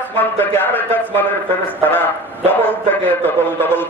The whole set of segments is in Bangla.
আসমান থেকে আরেক আসমানের ফেরেশতারা ডবল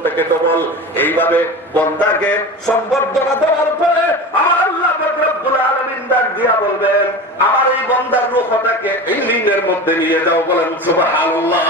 থেকে ডবল এইভাবে বান্দাকে সম্বর্ধনা দেওয়ার পরে আমার আল্লাহ পাক রব্বুল আলামিন ডাক দিয়া বলবেন, আমার এই বান্দার রূহটাকে এই লিনের মধ্যে নিয়ে যাও। বলেন সুবহানাল্লাহ।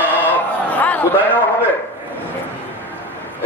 কোথায় নেওয়া হবে?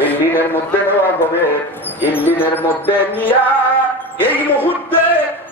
এই লিনের মধ্যে নেওয়া হবে। এই লিনের মধ্যে নিয়া এই মুহূর্তে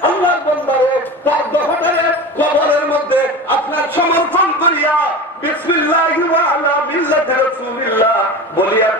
আল্লাহর বান্দারে তার দেহটারে কবরের মধ্যে আপনার সমর্পণ করিয়া বিসমিল্লাহি ওয়া আলা মিল্লাতি রাসূলিল্লাহ বলিয়া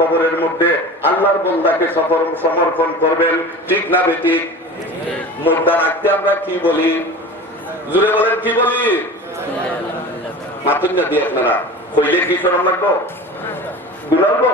কবরের মধ্যে আল্লাহর বান্দাকে সমর্পণ করবেন। ঠিক না বেঠিক? মুর্দা রাখতে আমরা কি বলি? জোরে বলেন, কি বলি? মাতুন না দিয়ে আপনারা কইলে কি শরম লাগবে? বলবো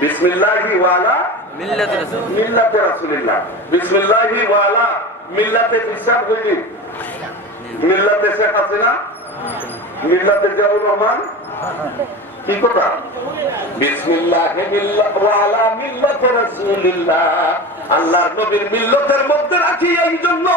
বিসমিল্লাহি ওয়া আলা মিল্লাতি রাসূলিল্লাহ। বিসমিল্লাহি ওয়া আলা মিল্লাতে ইরশাদ হইলি, মিল্লাতে শেখ হাসিনা, মিল্লাতে জিয়াউর রহমান, কি কথা? বিসমিল্লাহি ওয়া আলা মিল্লাতি রাসূলিল্লাহ, আল্লাহর নবীর মিল্লাতের মধ্যে রাখি। এই জন্য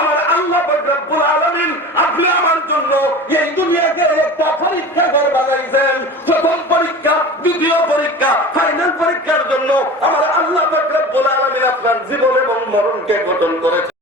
আমার আল্লাহ পাক রব্বুল আলামিন আপনি আমার জন্য এই দুনিয়াকে একটা পরীক্ষা ঘর বানাইছেন। প্রথম পরীক্ষা, দ্বিতীয় পরীক্ষা, ফাইনাল পরীক্ষার জন্য আমার আল্লাহ পাক রব্বুল আলামিন আপনার জীবন এবং মরণকে গঠন করেছেন।